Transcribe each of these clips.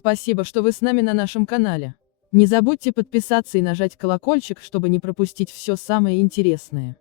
Спасибо, что вы с нами на нашем канале. Не забудьте подписаться и нажать колокольчик, чтобы не пропустить все самое интересное.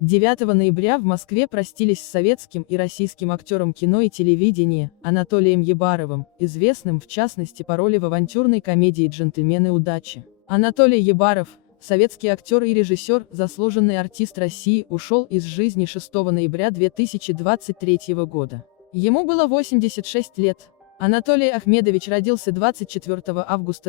9 ноября в Москве простились с советским и российским актером кино и телевидения, Анатолием Ебаровым, известным в частности по роли в авантюрной комедии «Джентльмены удачи». Анатолий Ебаров, советский актер и режиссер, заслуженный артист России, ушел из жизни 6 ноября 2023 года. Ему было 86 лет. Анатолий Ахмедович родился 24 августа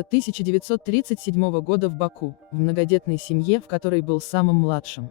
1937 года в Баку, в многодетной семье, в которой был самым младшим.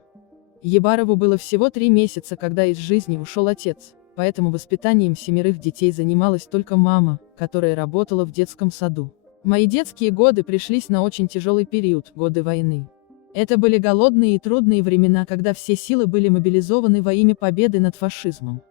Ебарову было всего 3 месяца, когда из жизни ушел отец, поэтому воспитанием 7 детей занималась только мама, которая работала в детском саду. Мои детские годы пришлись на очень тяжелый период, годы войны. Это были голодные и трудные времена, когда все силы были мобилизованы во имя победы над фашизмом.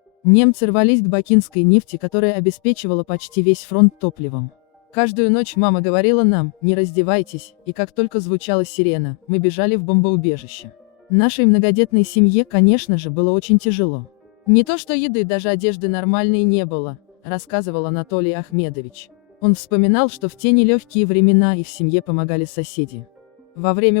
Немцы рвались к бакинской нефти, которая обеспечивала почти весь фронт топливом. Каждую ночь мама говорила нам: не раздевайтесь, и как только звучала сирена, мы бежали в бомбоубежище. Нашей многодетной семье, конечно же, было очень тяжело. Не то что еды, даже одежды нормальной не было, рассказывал Анатолий Ахмедович. Он вспоминал, что в те нелегкие времена и в семье помогали соседи. Во время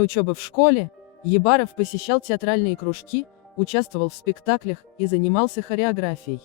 учебы в школе Ебаров посещал театральные кружки, участвовал в спектаклях и занимался хореографией.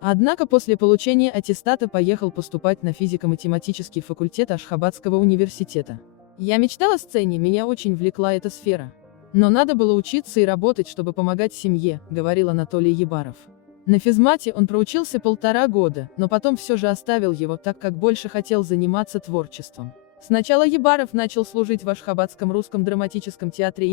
Однако после получения аттестата поехал поступать на физико-математический факультет Ашхабадского университета. «Я мечтал о сцене, меня очень влекла эта сфера. Но надо было учиться и работать, чтобы помогать семье», — говорил Анатолий Ебаров. На физмате он проучился 1,5 года, но потом все же оставил его, так как больше хотел заниматься творчеством. Сначала Ебаров начал служить в Ашхабадском русском драматическом театре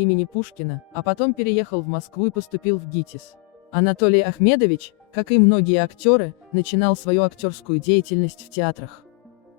имени Пушкина, а потом переехал в Москву и поступил в ГИТИС. Анатолий Ахмедович, как и многие актеры, начинал свою актерскую деятельность в театрах.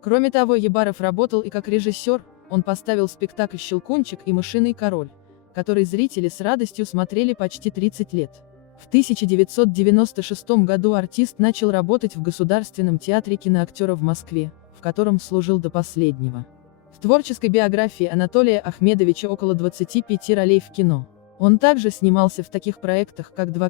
Кроме того, Ебаров работал и как режиссер, он поставил спектакль «Щелкунчик» и «Мышиный король», который зрители с радостью смотрели почти 30 лет. В 1996 году артист начал работать в Государственном театре киноактера в Москве, в котором служил до последнего. В творческой биографии Анатолия Ахмедовича около 25 ролей в кино. Он также снимался в таких проектах, как «Два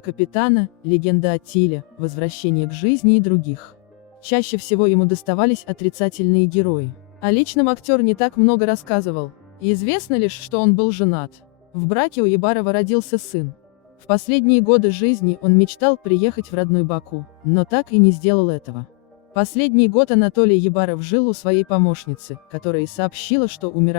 капитана», «Легенда о Тиле», «Возвращение к жизни» и других. Чаще всего ему доставались отрицательные герои. О личном актер не так много рассказывал. И известно лишь, что он был женат. В браке у Ебарова родился сын. В последние годы жизни он мечтал приехать в родной Баку, но так и не сделал этого. Последний год Анатолий Ебаров жил у своей помощницы, которая и сообщила, что умер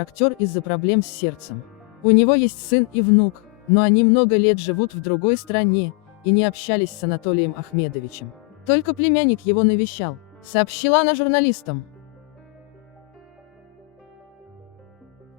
актер из-за проблем с сердцем. У него есть сын и внук, но они много лет живут в другой стране, и не общались с Анатолием Ахмедовичем. Только племянник его навещал, сообщила она журналистам.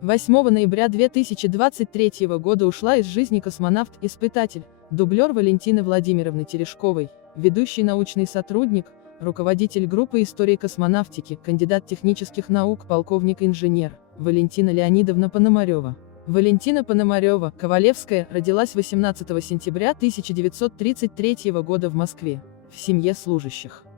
8 ноября 2023 года ушла из жизни космонавт-испытатель, дублер Валентины Владимировны Терешковой, ведущий научный сотрудник, руководитель группы истории космонавтики, кандидат технических наук, полковник-инженер, Валентина Леонидовна Пономарева. Валентина Пономарева, Ковалевская, родилась 18 сентября 1933 года в Москве, в семье служащих.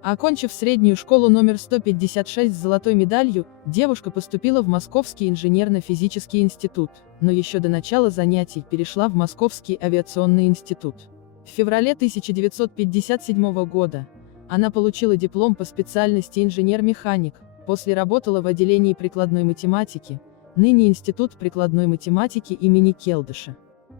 Окончив среднюю школу номер 156 с золотой медалью, девушка поступила в Московский инженерно-физический институт, но еще до начала занятий перешла в Московский авиационный институт. В феврале 1957 года она получила диплом по специальности инженер-механик, после работала в отделении прикладной математики, ныне Институт прикладной математики имени Келдыша.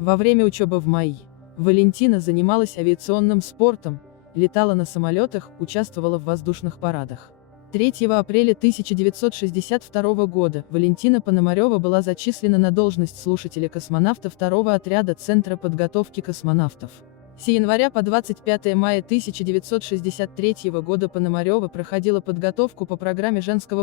Во время учебы в МАИ Валентина занималась авиационным спортом, летала на самолетах, участвовала в воздушных парадах. 3 апреля 1962 года Валентина Пономарева была зачислена на должность слушателя космонавта 2-го отряда Центра подготовки космонавтов. С января по 25 мая 1963 года Пономарева проходила подготовку по программе женского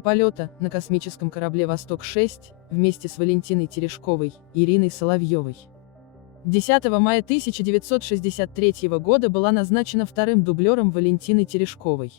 полета на космическом корабле «Восток-6» вместе с Валентиной Терешковой, Ириной Соловьевой. 10 мая 1963 года была назначена вторым дублером Валентины Терешковой.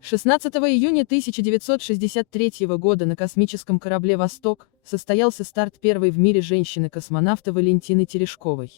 16 июня 1963 года на космическом корабле «Восток» состоялся старт первой в мире женщины-космонавта Валентины Терешковой.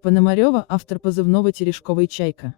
Пономарева – автор позывного Терешковой «Чайка».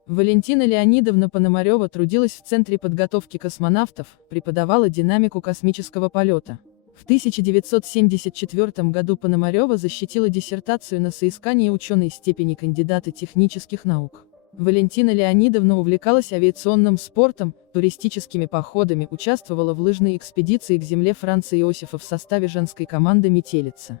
Валентина Леонидовна Пономарева трудилась в Центре подготовки космонавтов, преподавала динамику космического полета. В 1974 году Пономарева защитила диссертацию на соискание ученой степени кандидата технических наук. Валентина Леонидовна увлекалась авиационным спортом, туристическими походами, участвовала в лыжной экспедиции к земле Франца Иосифа в составе женской команды «Метелица».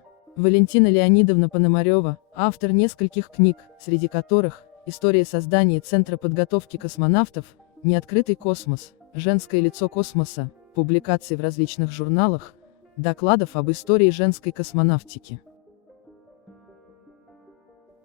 Валентина Леонидовна Пономарева – автор нескольких книг, среди которых «История создания Центра подготовки космонавтов», «Неоткрытый космос», «Женское лицо космоса», публикаций в различных журналах, докладов об истории женской космонавтики.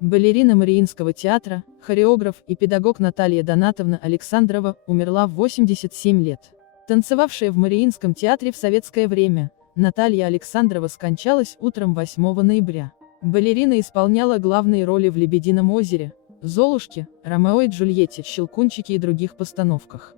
Балерина Мариинского театра, хореограф и педагог Наталья Донатовна Александрова умерла в 87 лет. Танцевавшая в Мариинском театре в советское время, Наталья Александрова скончалась утром 8 ноября. Балерина исполняла главные роли в «Лебедином озере», «Золушке», «Ромео и Джульетте», «Щелкунчике» и других постановках.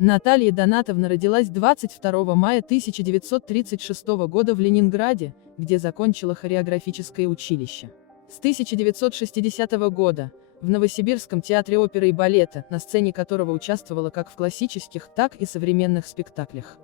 Наталья Донатовна родилась 22 мая 1936 года в Ленинграде, где закончила хореографическое училище. С 1960 года, в Новосибирском театре оперы и балета, на сцене которого участвовала как в классических, так и современных спектаклях.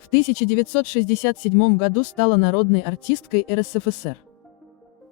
В 1967 году стала народной артисткой РСФСР.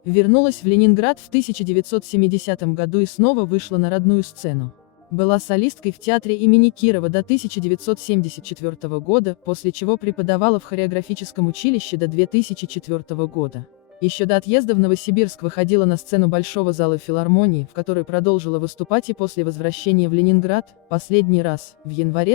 Вернулась в Ленинград в 1970 году и снова вышла на родную сцену. Была солисткой в театре имени Кирова до 1974 года, после чего преподавала в хореографическом училище до 2004 года. Еще до отъезда в Новосибирск выходила на сцену Большого зала филармонии, в которой продолжила выступать и после возвращения в Ленинград, последний раз, в январе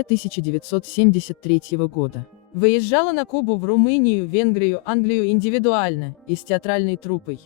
1973 года. Выезжала на Кубу, в Румынию, Венгрию, Англию индивидуально, и с театральной труппой.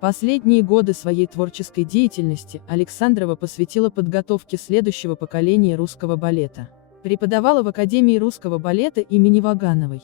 Последние годы своей творческой деятельности Александрова посвятила подготовке следующего поколения русского балета. Преподавала в Академии русского балета имени Вагановой.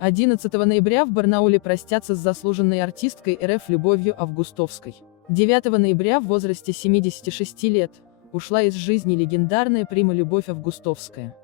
11 ноября в Барнауле простятся с заслуженной артисткой РФ Любовью Августовской. 9 ноября в возрасте 76 лет ушла из жизни легендарная прима Любовь Августовская.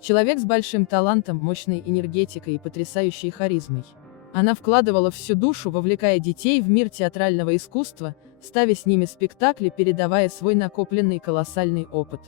Человек с большим талантом, мощной энергетикой и потрясающей харизмой. Она вкладывала всю душу, вовлекая детей в мир театрального искусства, ставя с ними спектакли, передавая свой накопленный колоссальный опыт.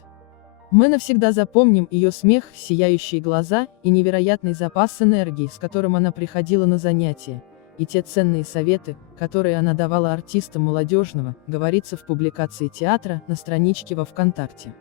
Мы навсегда запомним ее смех, сияющие глаза и невероятный запас энергии, с которым она приходила на занятия, и те ценные советы, которые она давала артистам молодежного, говорится в публикации театра на страничке во ВКонтакте.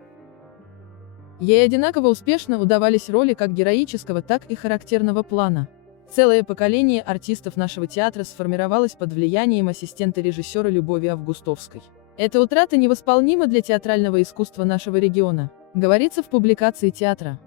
Ей одинаково успешно удавались роли как героического, так и характерного плана. Целое поколение артистов нашего театра сформировалось под влиянием ассистента режиссера Любови Августовской. Эта утрата невосполнима для театрального искусства нашего региона, говорится в публикации театра.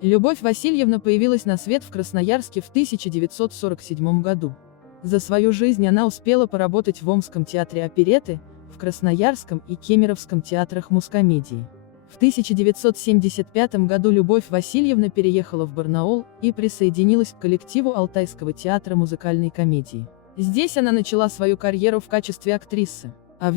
Любовь Васильевна появилась на свет в Красноярске в 1947 году. За свою жизнь она успела поработать в Омском театре оперетты, в Красноярском и Кемеровском театрах мускомедии. В 1975 году Любовь Васильевна переехала в Барнаул и присоединилась к коллективу Алтайского театра музыкальной комедии. Здесь она начала свою карьеру в качестве актрисы, а в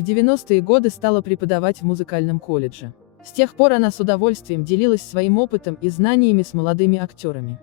90-е годы стала преподавать в музыкальном колледже. С тех пор она с удовольствием делилась своим опытом и знаниями с молодыми актерами.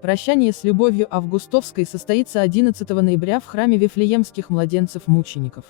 Прощание с Любовью Августовской состоится 11 ноября в храме Вифлеемских младенцев-мучеников.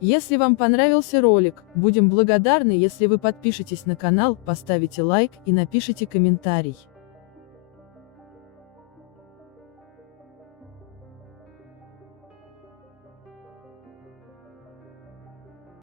Если вам понравился ролик, будем благодарны, если вы подпишетесь на канал, поставите лайк и напишите комментарий.